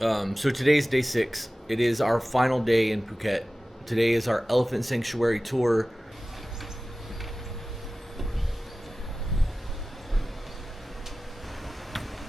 So today's day 6. It is our final day in Phuket. Today is our elephant sanctuary tour.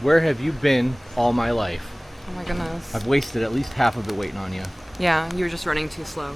Where have you been all my life? Oh my goodness. I've wasted at least half of it waiting on you. Yeah, you were just running too slow.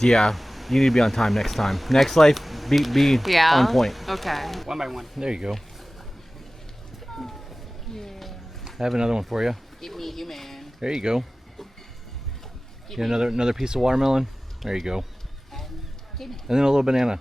Yeah, you need to be on time next time. Next life, be on point. Okay. One by one. There you go. Yeah. I have another one for you. Give me human. There you go. Get another piece of watermelon. There you go. And then a little banana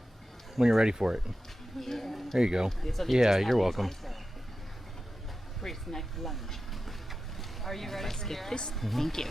when you're ready for it. Yeah. There you go. Yeah, you're welcome. Pre-snack lunch. Are you ready Let's get this. Thank you.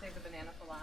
Save the banana for last.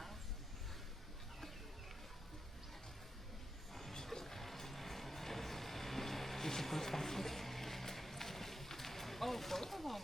Oh, both of them.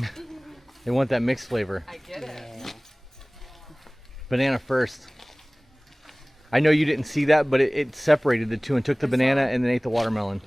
Okay. They want that mixed flavor. I get it. Banana first. I know you didn't see that, but it separated the two and took the banana and then ate the watermelon.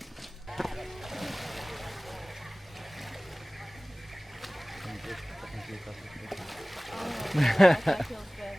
That feels good.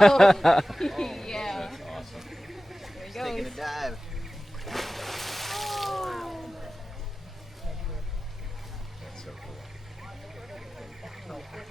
Oh, yeah. There you go. Taking a dive.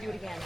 Do it again.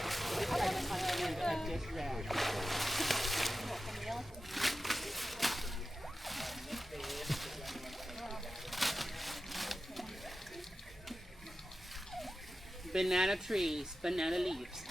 Banana trees, banana leaves.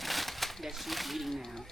That she's eating now.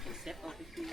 Okay, step over here.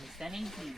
We're standing here.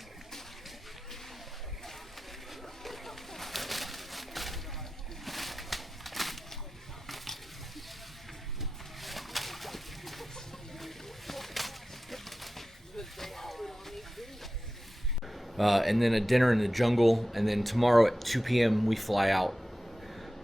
And then a dinner in the jungle, and then tomorrow at 2 p.m. we fly out.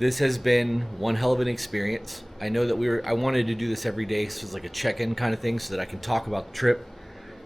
This has been one hell of an experience. I know that I wanted to do this every day, so it's like a check-in kind of thing so that I can talk about the trip.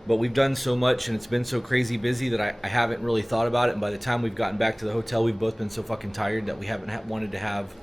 But we've done so much and it's been so crazy busy that I haven't really thought about it. And by the time we've gotten back to the hotel, we've both been so fucking tired that we haven't wanted to have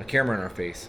a camera in our face.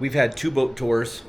We've had 2 boat tours.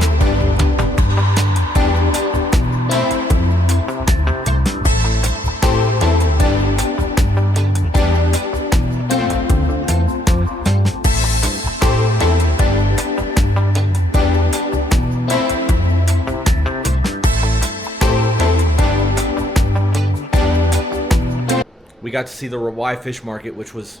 We got to see the Rawai Fish Market, which was,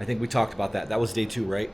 I think we talked about that. That was day 2, right?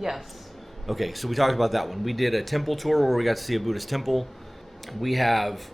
Yes. Okay, so we talked about that one. We did a temple tour where we got to see a Buddhist temple. We have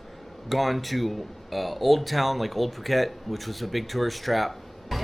gone to Old Town, like Old Phuket, which was a big tourist trap. Babe,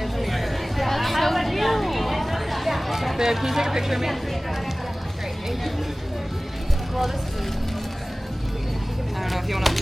can you take a picture of me? Well, this is. I don't know if you want to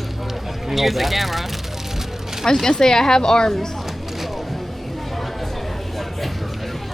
hold use the that? camera. I was gonna say I have arms.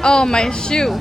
Oh, my shoe.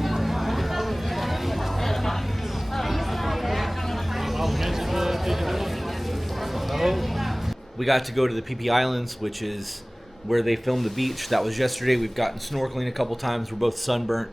We got to go to the PP Islands, which is where they filmed the beach. That was yesterday. We've gotten snorkeling a couple times. We're both sunburnt.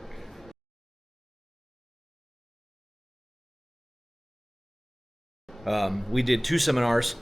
We did 2 seminars.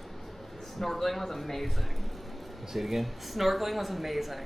Snorkeling was amazing. Say it again. Snorkeling was amazing.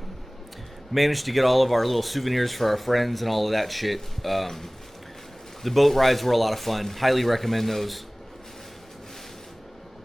Managed to get all of our little souvenirs for our friends and all of that shit. The boat rides were a lot of fun. Highly recommend those.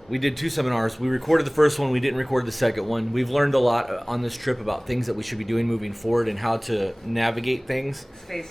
We did 2 seminars. We recorded the first one. We didn't record the second one. We've learned a lot on this trip about things that we should be doing moving forward and how to navigate things, Space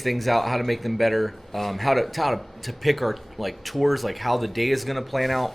things out. how to make them better, how to pick our like tours, like how the day is going to plan out.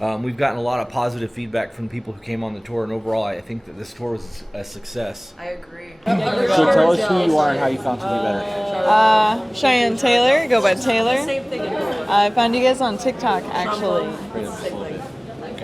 We've gotten a lot of positive feedback from people who came on the tour, and overall, I think that this tour was a success. I agree. So tell us who you are and how you found to be better. Cheyenne Taylor, go by Taylor. I found you guys on TikTok, actually.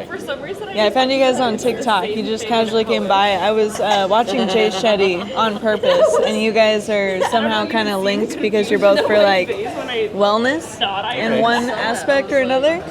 For some reason, Yeah, I found you guys on TikTok. You just casually came by. I was watching Jay Shetty on purpose, and you guys are somehow kind of linked because you're both for like wellness in one aspect or another.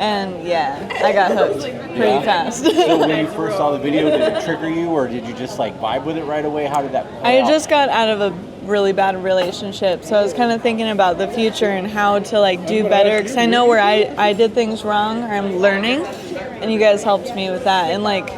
And yeah, I got hooked pretty fast. So when you first saw the video, did it trigger you, or did you just like vibe with it right away? How did that play I out? just got out of a really bad relationship, so I was kind of thinking about the future and how to like do better, because I know where I did things wrong, or I'm learning, and you guys helped me with that. And like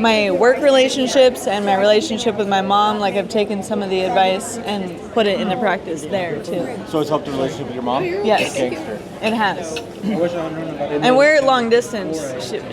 my work relationships and my relationship with my mom, like I've taken some of the advice and put it into practice there too. So it's helped the relationship with your mom? Yes, Gangster. it has. And we're long distance.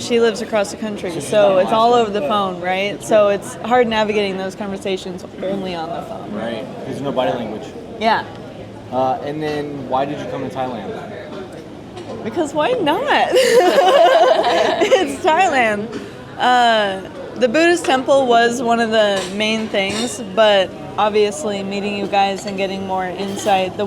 She lives across the country, so it's all over the phone, right? So it's hard navigating those conversations only on the phone. Right, because there's no body language. Yeah. And then why did you come to Thailand? Because why not? It's Thailand. The Buddhist temple was one of the main things, but obviously meeting you guys and getting more insight, the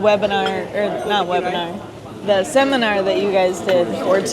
seminar that you guys did, or 2.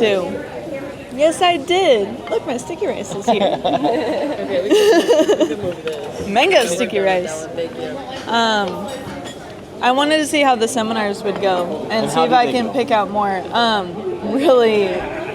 Yes, I did. Look, my sticky rice is here. Mango sticky rice. I wanted to see how the seminars would go and see if I can pick out more. Really,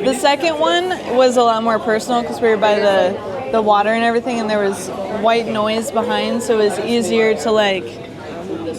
the second one was a lot more personal because we were by the water and everything, and there was white noise behind, so it was easier to like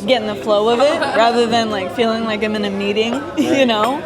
get in the flow of it rather than like feeling like I'm in a meeting, you know.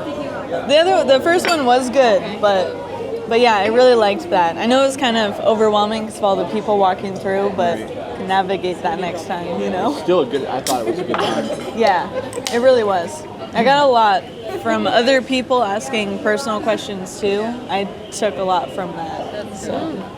The first one was good, but yeah, I really liked that. I know it was kind of overwhelming because of all the people walking through, but navigate that next time, you know. Still I thought it was a good time. Yeah, it really was. I got a lot from other people asking personal questions too. I took a lot from that. So.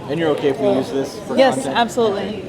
And you're okay if we use this for Yes, content? absolutely.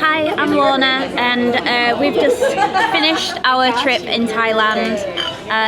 Hi, I'm Lana, and we've just finished our trip in Thailand.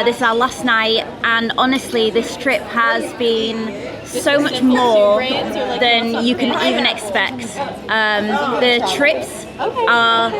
This is our last night, and honestly, this trip has been so much more than you can even expect. The trips are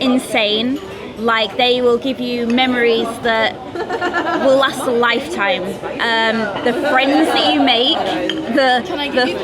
insane. Like, they will give you memories that will last a lifetime. The friends that you make, the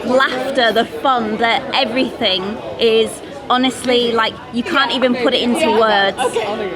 laughter, the fun, everything is honestly, like, you can't even put it into words.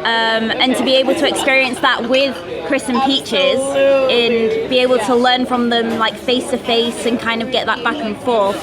And to be able to experience that with Chris and Peaches and be able to learn from them like face to face and kind of get that back and forth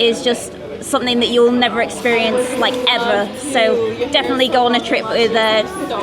is just something that you'll never experience like ever. So definitely go on a trip with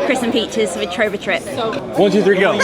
Chris and Peaches with Trover trip. 1, 2, 3, go. You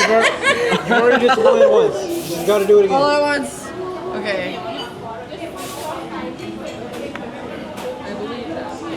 already did one at once. You just gotta do it again. All at once. Okay.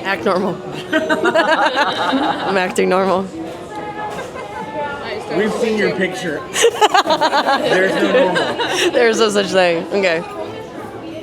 Act normal. I'm acting normal. We've seen your picture. There's no normal. There's no such thing. Okay.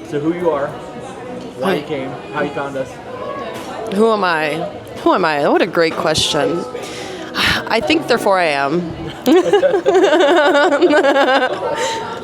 So who you are? Why you came? How you found us? Who am I? Who am I? What a great question. I think therefore I am.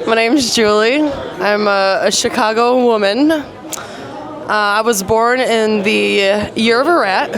My name's Julie. I'm a Chicago woman. I was born in the year of a rat.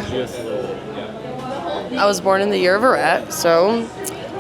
So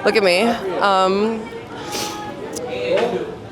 look at me.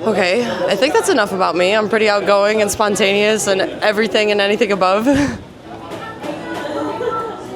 Okay, I think that's enough about me. I'm pretty outgoing and spontaneous and everything and anything above.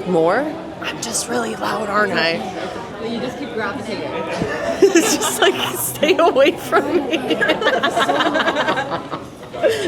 More? I'm just really loud, aren't I? You just keep gravitating. It's just like, stay away from me.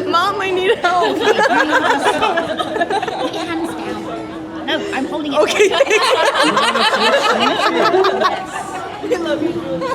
Mom, I need help. Put your hands down. No, I'm holding it. Okay.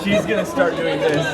She's gonna start doing this.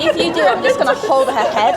If you do, I'm just going to hold her head.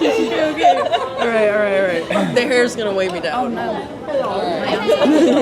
Okay. All right. The hair's gonna weigh me down. Oh, no. You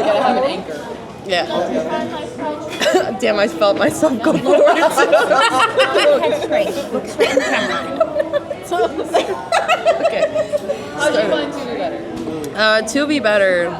gotta have an anchor. Yeah. Damn, I felt myself go forward. Head straight. Look straight in the camera. Okay. How do you want to be better? To be better.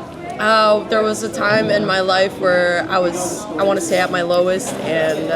There was a time in my life where I want to say at my lowest, and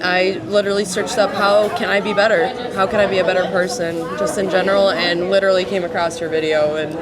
I literally searched up how can I be better? How can I be a better person, just in general, and literally came across your video, and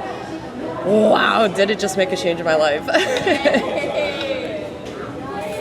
wow, did it just make a change in my life.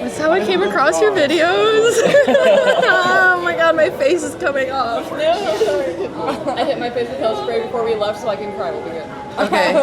That's how I came across your videos. Oh my god, my face is coming off. I hit my face with hell spray before we left so I can cry. We'll be good. Okay.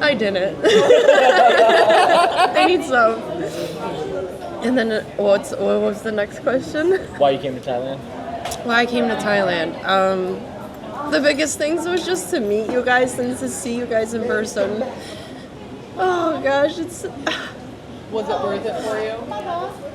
I didn't. I need some. And then what was the next question? Why you came to Thailand? Why I came to Thailand. The biggest things was just to meet you guys and to see you guys in person. Oh gosh, it's... Was it worth it for you?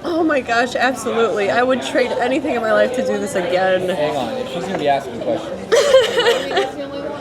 Oh my gosh, absolutely. I would trade anything in my life to do this again. Hang on, if she's gonna be asking questions. That's the only one.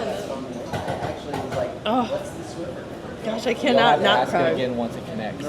Oh, gosh, I You'll cannot have to not ask cry. it again once it connects.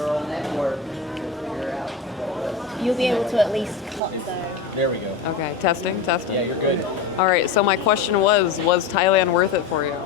You'll be able to at least cut though. There we go. Okay, testing. Yeah, you're good. All right, so my question was Thailand worth it for you?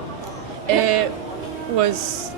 It was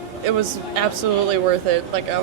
absolutely worth it. Like I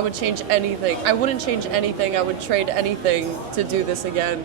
would change anything. I wouldn't change anything. I would trade anything to do this again,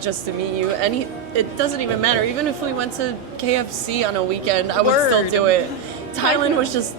just to meet you. It doesn't even matter. Even if we went to KFC on a weekend, I would still do it. Thailand was just,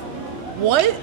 what?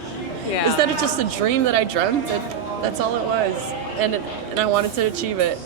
Yeah. Is that just a dream that I dreamt? That's all it was, and I wanted to achieve it.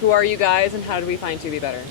Who are you guys and how do we find To Be Better?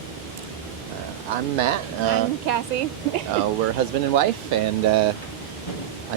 I'm Matt. I'm Cassie. We're husband and wife, and I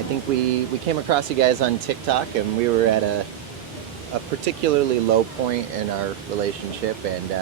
think we came across you guys on TikTok, and we were at a particularly low point in our relationship, and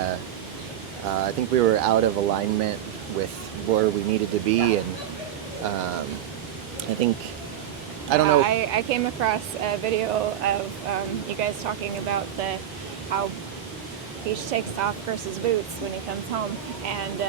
I think we were out of alignment with where we needed to be, and I don't know. I came across a video of you guys talking about how Peach takes off Chris's boots when he comes home, and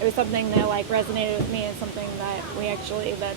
it was something that like resonated with me and something that we actually then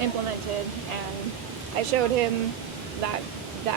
implemented. And I showed him that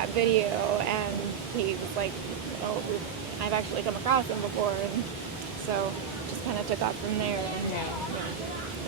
video, and he was like, "Oh, I've actually come across him before," and so just kind of took off from there.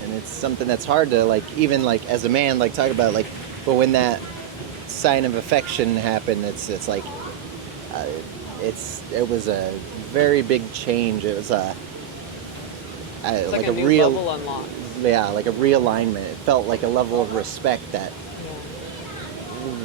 And it's something that's hard to even as a man talk about but when that sign of affection happened, it was a very big change. It was It's like a new real level unlocked. Yeah, like a realignment. It felt like a level of respect that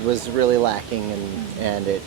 was really lacking, and it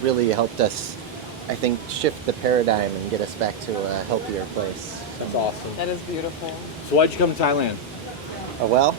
really helped us, I think, shift the paradigm and get us back to a healthier place. That's awesome. That is beautiful. So why'd you come to Thailand? Well,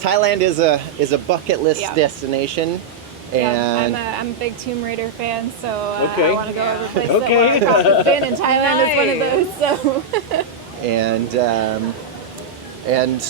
Thailand is a bucket list destination, and I'm a big Tomb Raider fan, so Okay. I want to go over places Okay. that I've been, and Thailand is one of those. So. and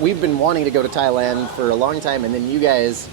we've been wanting to go to Thailand for a long time, and then you guys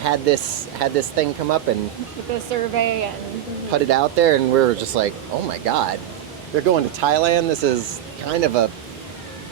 had this thing come up and With the survey and put it out there, and we were just like, oh my god, they're going to Thailand. This is kind of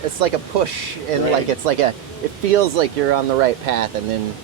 it's like a push, and Right. it feels like you're on the right path, and then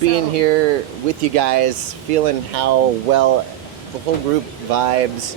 being here with you guys, feeling how well the whole group vibes.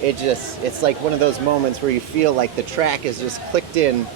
It's like one of those moments where you feel like the track is just clicked in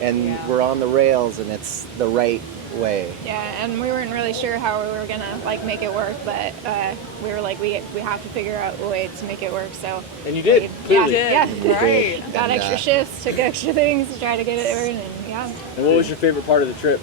and we're on the rails and it's the right way. Yeah, and we weren't really sure how we were gonna like make it work, but we were like, we have to figure out a way to make it work. So And you did. Clearly. Yeah, Right. got And, extra shifts, took extra things to try to get it in, and yeah. And what was your favorite part of the trip?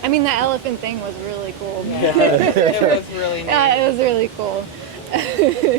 I mean, the elephant thing was really cool. It was really nice. Yeah, it was really cool.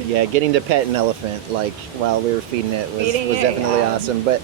Yeah, getting to pet an elephant like while we were feeding it was definitely yeah. awesome. But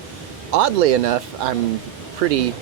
oddly enough, I'm pretty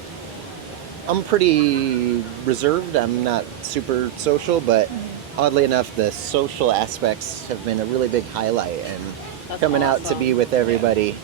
reserved. I'm not super social, but oddly enough, the social aspects have been a really big highlight. And coming out to be with everybody.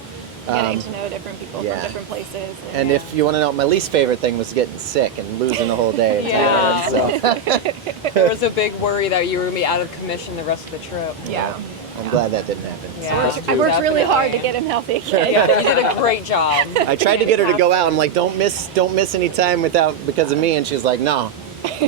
Getting to know different people from different places. And if you want to know, my least favorite thing was getting sick and losing the whole day. Yeah. So There was a big worry that you were going to be out of commission the rest of the trip. Yeah. I'm glad that didn't happen. Yeah. I worked really hard to get him healthy again. Yeah, you did a great job. I tried to get her to go out. I'm like, don't miss any time because of me. And she's like, no,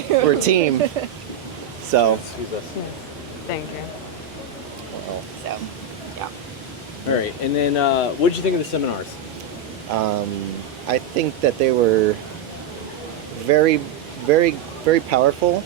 we're a team. So. Thank you. So, yeah. All right, and then what did you think of the seminars? I think that they were very, very, very powerful.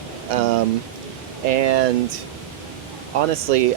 And honestly,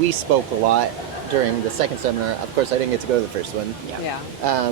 we spoke a lot during the second seminar. Of course, I didn't get to go to the first one. Yeah.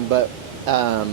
But I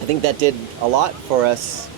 think that did a lot for us,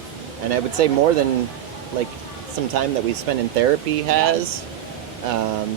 and I would say more than like some time that we spent in therapy has.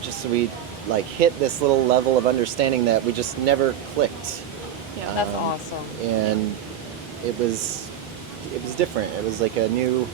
Just so we like hit this little level of understanding that we just never clicked. Yeah, that's awesome. And it was different. It was like a new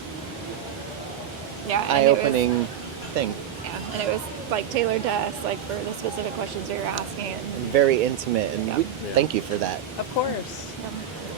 eye-opening thing. Yeah, and it was like tailored to us, like for the specific questions we were asking. And very intimate, and thank you for that. Of course.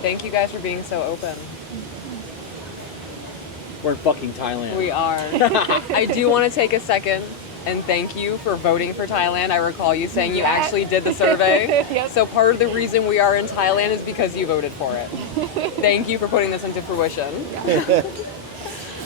Thank you guys for being so open. We're in fucking Thailand. We are. I do want to take a second and thank you for voting for Thailand. I recall you saying you actually did the survey. Yep. So part of the reason we are in Thailand is because you voted for it. Thank you for putting this into fruition.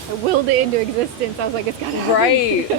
I willed it into existence. I was like, it's gotta happen. Right.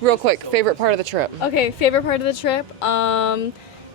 Real quick, favorite part of the trip? Okay, favorite part of the trip?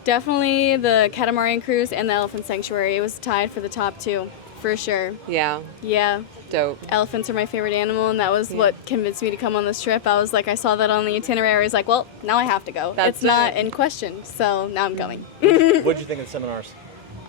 Definitely the catamaran cruise and the elephant sanctuary. It was tied for the top two, for sure. Yeah. Yeah. Dope. Elephants are my favorite animal, and that was what convinced me to come on this trip. I was like, I saw that on the itinerary. I was like, well, now I have to go. That's it's not in question, so now I'm going. What did you think of the seminars?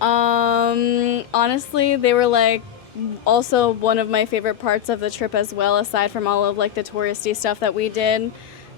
Honestly, they were like also one of my favorite parts of the trip as well, aside from all of like the touristy stuff that we did.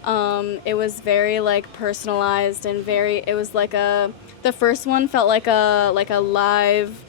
It was very like personalized and it was like the first one felt like a live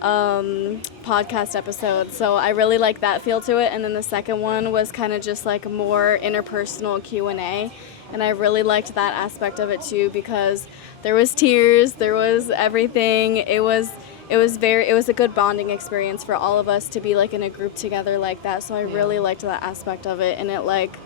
podcast episode, so I really like that feel to it. And then the second one was kind of just like more interpersonal Q&A, and I really liked that aspect of it too, because there was tears, there was everything. It was a good bonding experience for all of us to be like in a group together like that. So I really liked that aspect of it, and it like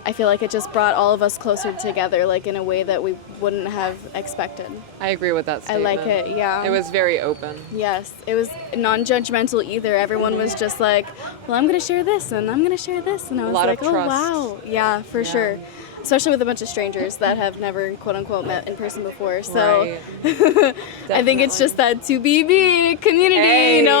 I feel like it just brought all of us closer together, like in a way that we wouldn't have expected. I agree with that statement. I like it, yeah. It was very open. Yes, it was non-judgmental either. Everyone was just like, well, I'm going to share this, and I'm going to share this. And I was like, oh, wow. Yeah, for sure. Especially with a bunch of strangers that have never, quote-unquote, met in person before. So I think it's just that 2BB community, you know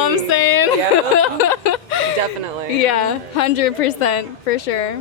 what I'm saying? Yeah. Definitely. Yeah, 100%, for sure.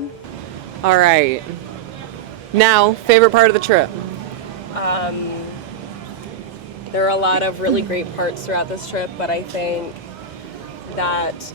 All right. Now, favorite part of the trip? There are a lot of really great parts throughout this trip, but I think that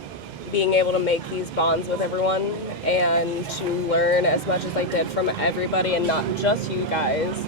being able to make these bonds with everyone and to learn as much as I did from everybody, and not just you guys,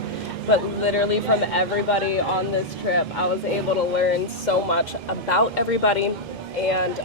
but literally from everybody on this trip, I was able to learn so much about everybody and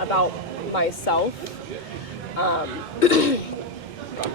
about myself.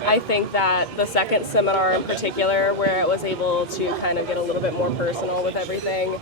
I think that the second seminar in particular, where I was able to kind of get a little bit more personal with everything,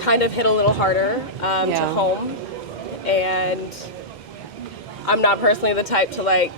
kind of hit a little harder to home. And I'm not personally the type to like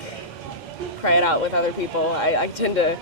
cry it out with other people. I tend to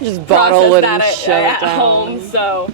just bottle it and shut shut at it down. home. So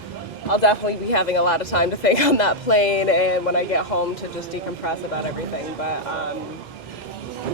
I'll definitely be having a lot of time to think on that plane and when I get home to just decompress about everything. But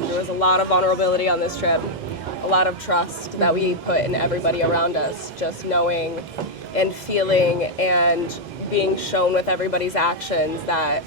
there was a lot of vulnerability on this trip, a lot of trust that we put in everybody around us, just knowing and feeling and being shown with everybody's actions that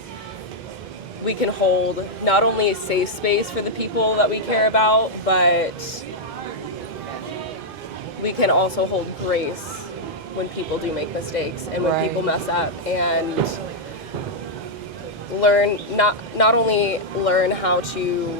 we can hold not only a safe space for the people that we care about, but we can also hold grace when people do make mistakes and when people mess up, and learn not only learn how to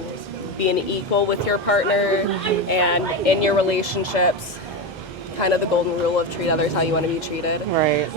be an equal with your partner and in your relationships, kind of the golden rule of treat others how you want to be treated. Right.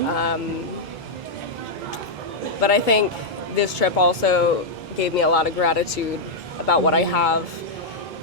But I think this trip also gave me a lot of gratitude about what I have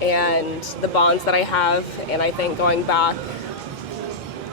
and the bonds that I have, and I think going back,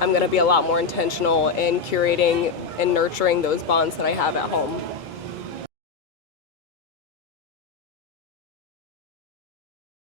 I'm going to be a lot more intentional in curating and nurturing those bonds that I have at home.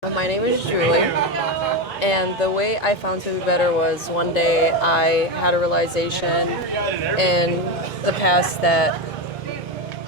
My name is Julie, and the way I found to be better was one day I had a realization in the past that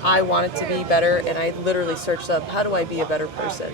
I wanted to be better, and I literally searched up, how do I be a better person?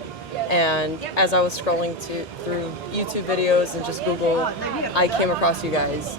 And as I was scrolling through YouTube videos and just Google, I came across you guys.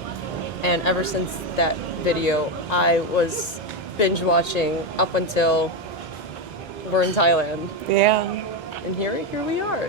And ever since that video, I was binge watching up until we're in Thailand. Yeah. And here we are.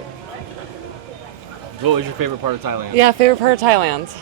What was your favorite part of Thailand? Yeah, favorite part of Thailand.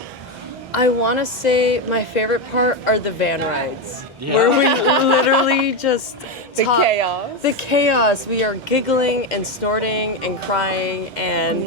I want to say my favorite part are the van rides. Yeah. Where we literally just The chaos. The chaos. We are giggling and snorting and crying and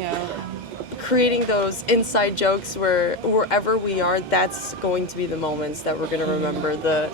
creating those inside jokes where wherever we are, that's going to be the moments that we're going to remember.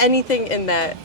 Anything in that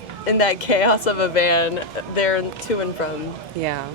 chaos of a van, there to and from. Yeah.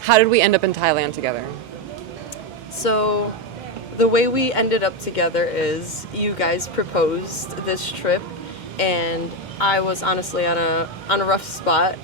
How did we end up in Thailand together? So the way we ended up together is you guys proposed this trip, and I was honestly on a rough spot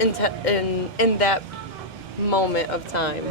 in that moment of time.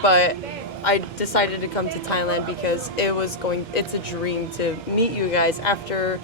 But I decided to come to Thailand because it's a dream to meet you guys after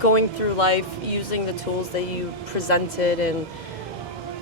going through life using the tools that you presented, and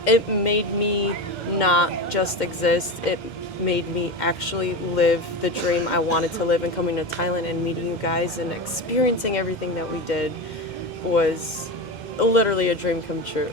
it made me not just exist, it made me actually live the dream I wanted to live. And coming to Thailand and meeting you guys and experiencing everything that we did was literally a dream come true.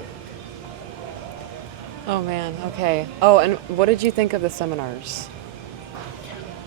Oh man, okay. Oh, and what did you think of the seminars?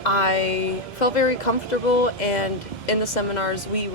I felt very comfortable, and in the seminars we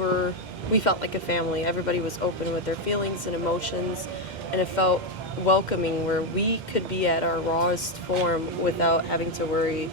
felt like a family. Everybody was open with their feelings and emotions, and it felt welcoming where we could be at our rawest form without having to worry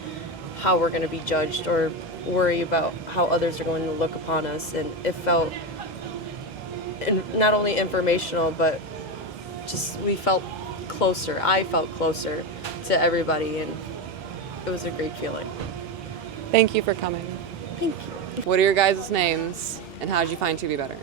how we're going to be judged or worry about how others are going to look upon us. And it felt not only informational, but just we felt closer. I felt closer to everybody, and it was a great feeling. Thank you for coming. Thank you. What are your guys' names, and how did you find To Be Better?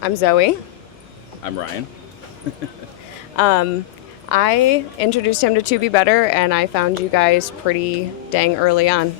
I'm Zoe. I'm Ryan. I introduced him to Be Better, and I found you guys pretty dang early on,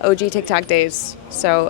OG TikTok days. So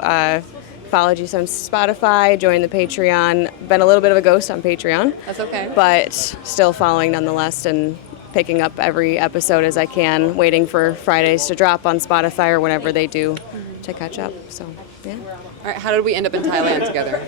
followed you on Spotify, joined the Patreon, been a little bit of a ghost on Patreon. That's okay. But still following nonetheless, and picking up every episode as I can, waiting for Fridays to drop on Spotify or whenever they do to catch up. So, yeah. All right, how did we end up in Thailand together?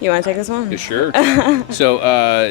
You want to take this one? Yeah, sure. So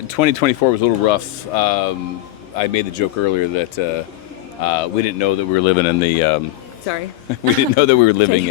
2024 was a little rough. I made the joke earlier that we didn't know that we were living in the. Sorry. We didn't know that we were living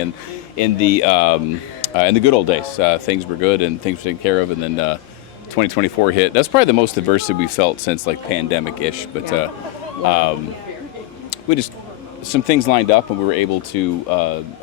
in the good old days. Things were good and things were taken care of, and then 2024 hit. That's probably the most adversity we felt since like pandemic-ish. But we just some things lined up, and we were able to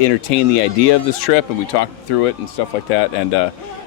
entertain the idea of this trip, and we talked through it and stuff like that. And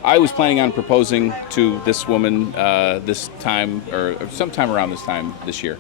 I was planning on proposing to this woman this time or sometime around this time this year.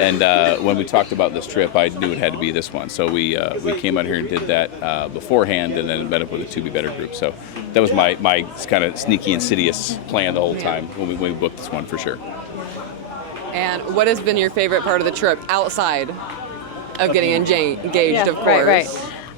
And when we talked about this trip, I knew it had to be this one. So we came out here and did that beforehand, and then met up with the To Be Better group. So that was my kind of sneaky, insidious plan the whole time when we booked this one for sure. And what has been your favorite part of the trip outside of getting engaged, of course? Right.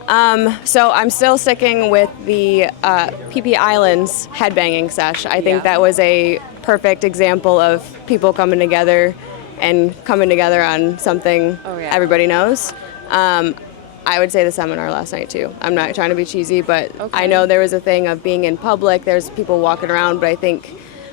So I'm still sticking with the PP Islands headbanging sesh. I think that was a perfect example of people coming together and coming together on something everybody knows. I would say the seminar last night too. I'm not trying to be cheesy, but I know there was a thing of being in public. There's people walking around, but I think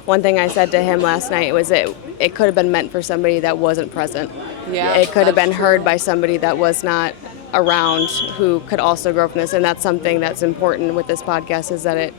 one thing I said to him last night was that it could have been meant for somebody that wasn't present. Yeah, it could have been heard by somebody that was not around who could also grow from this, and that's something that's important with this podcast is that it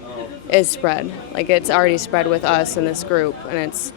is spread. Like it's already spread with us in this group, and it's.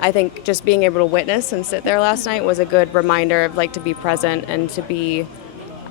I think just being able to witness and sit there last night was a good reminder of like to be present and to be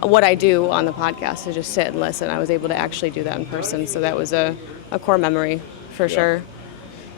what I do on the podcast to just sit and listen. I was able to actually do that in person, so that was a core memory for sure.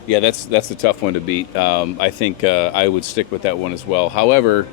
Yeah, that's a tough one to beat. I think I would stick with that one as well. However,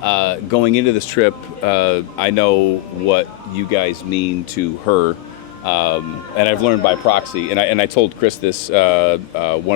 going into this trip, I know what you guys mean to her, and I've learned by proxy. And I told Chris this one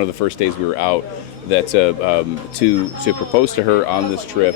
of the first days we were out, that to propose to her on this trip,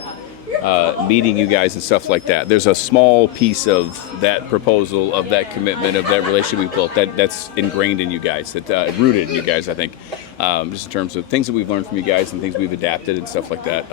meeting you guys and stuff like that. There's a small piece of that proposal, of that commitment, of that relationship we built that's ingrained in you guys, that rooted in you guys, I think, just in terms of things that we've learned from you guys and things we've adapted and stuff like that.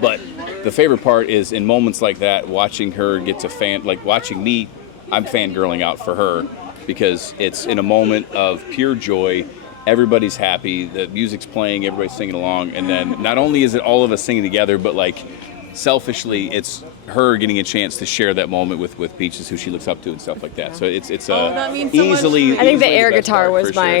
But the favorite part is in moments like that, watching her get to watching me, I'm fangirling out for her because it's in a moment of pure joy. Everybody's happy, the music's playing, everybody's singing along, and then not only is it all of us singing together, but like selfishly, it's her getting a chance to share that moment with Peaches, who she looks up to and stuff like that. So it's that means so easily. I think the easily air best guitar part, was for my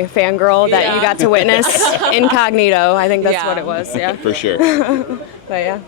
sure. fangirl that you got to witness incognito. I think that's what it was. Yeah, for sure. But yeah.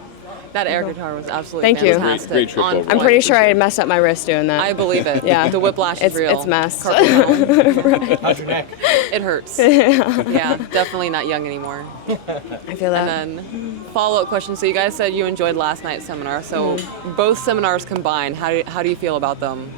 That air guitar was absolutely Thank you. fantastic. Great trip On over. I'm point. pretty sure I messed up my wrist doing that. I believe it. Yeah. The whiplash is real. It's messed. How's your neck? It hurts. Yeah, definitely not young anymore. I feel that. And then follow-up question. So you guys said you enjoyed last night's seminar. So both seminars combined, how do you feel about them?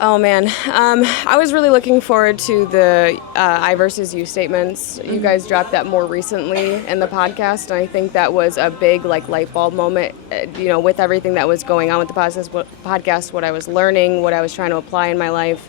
Oh man, I was really looking forward to the I versus you statements. You guys dropped that more recently in the podcast, and I think that was a big light bulb moment. With everything that was going on with the podcast, what I was learning, what I was trying to apply in my life,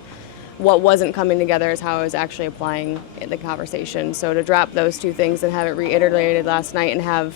what wasn't coming together is how I was actually applying in the conversation. So to drop those two things and have it reiterated last night and have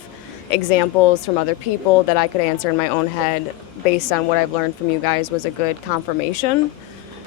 examples from other people that I could answer in my own head based on what I've learned from you guys was a good confirmation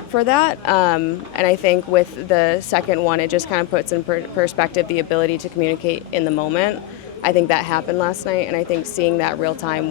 for that. And I think with the second one, it just kind of puts in perspective the ability to communicate in the moment. I think that happened last night, and I think seeing that real time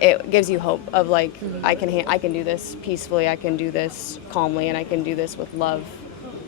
it gives you hope of I can do this peacefully, I can do this calmly, and I can do this with love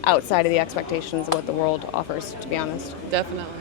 outside of the expectations of what the world offers, to be honest. Definitely.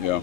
Yeah.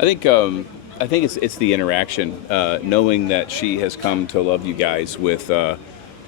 I think it's the interaction, knowing that she has come to love you guys with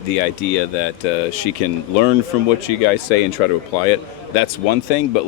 the idea that she can learn from what you guys say and try to apply it. That's one thing, but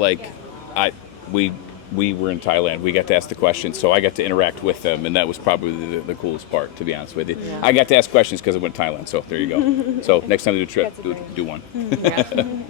we were in Thailand. We got to ask the questions, so I got to interact with them, and that was probably the coolest part, to be honest with you. Yeah. I got to ask questions because I went to Thailand, so there you go. So next time you do a trip, do one.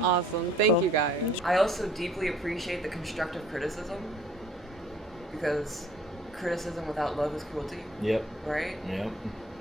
Awesome. Thank you guys. I also deeply appreciate the constructive criticism, because criticism without love is cruelty. Yep. Right? Yep.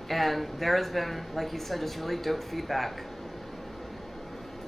And there has been, like you said, just really dope feedback.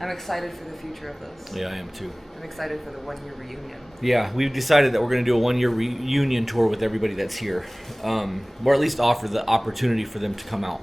I'm excited for the future of this. Yeah, I am too. I'm excited for the 1-year reunion. Yeah, we've decided that we're going to do a 1-year reunion tour with everybody that's here. Or at least offer the opportunity for them to come out.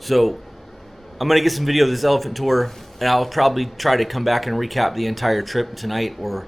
So, I'm going to get some video of this elephant tour, and I'll probably try to come back and recap the entire trip tonight, or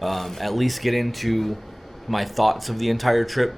at least get into my thoughts of the entire trip.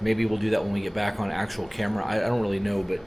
Maybe we'll do that when we get back on actual camera. I don't really know, but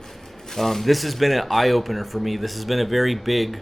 this has been an eye-opener for me. This has been a very big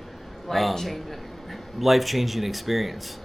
life-changing experience.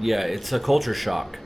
Yeah, it's a culture shock.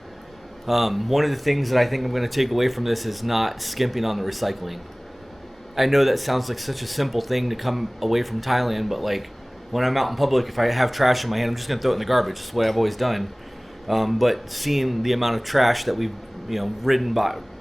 One of the things that I think I'm going to take away from this is not skimping on the recycling. I know that sounds like such a simple thing to come away from Thailand, but when I'm out in public, if I have trash in my hand, I'm just going to throw it in the garbage. That's what I've always done. But seeing the amount of trash that we've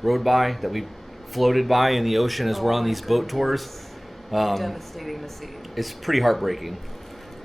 rode by, that we floated by in the ocean as we're on these boat tours, devastating to see. It's pretty heartbreaking.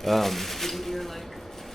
Did you do your leg?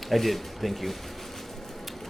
I did, thank you.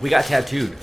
We got tattooed.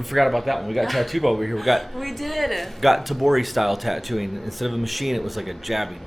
We forgot about that one. We got tattooed over here. We did. Got Tabori style tattooing. Instead of a machine, it was like a jabbing.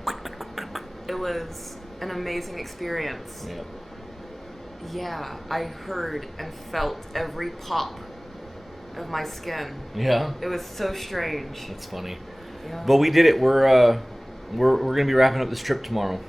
It was an amazing experience. Yeah. Yeah, I heard and felt every pop of my skin. Yeah. It was so strange. That's funny. Yeah. But we did it. We're gonna be wrapping up this trip tomorrow.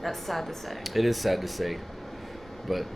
That's sad to say. It is sad to say, but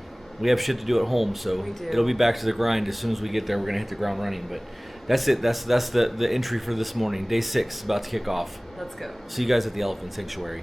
we have shit to do at home, so We do. it'll be back to the grind as soon as we get there. We're gonna hit the ground running. But that's it. That's the entry for this morning. Day 6 is about to kick off. Let's go. See you guys at the Elephant Sanctuary.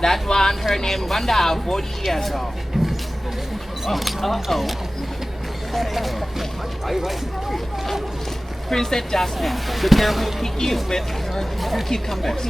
That one, her name Wanda, 40 years old. Princess Jasmine, the girl who Kiki is with, her cucumbers.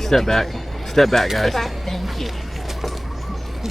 Step back. Step back, guys. Thank you.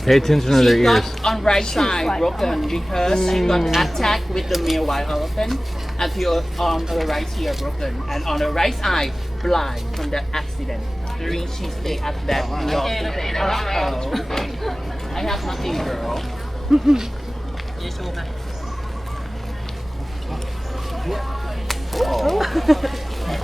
Pay attention to their She ears. got on right side broken because she got attacked with the male wild elephant until on her right ear broken and on her right eye blind from the accident. During she stayed at that Uh-oh. I have nothing, girl. You show me.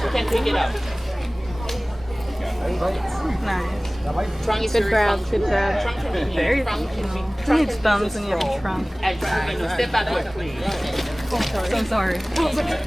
You can take it out. Nice. Trunk is Good very grab, trunk. good grab. Trunk can be Very- trunk can be I trunk think it's can thumbs be and you have a scroll. trunk. And step backward, please. So sorry.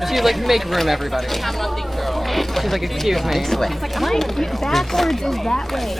She's like, make room, everybody. I have nothing, girl. She's like, excuse me. It's like, my backwards is that way.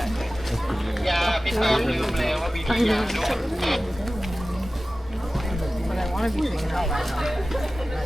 Yeah, because you play what we do. But I want to be taken out by now.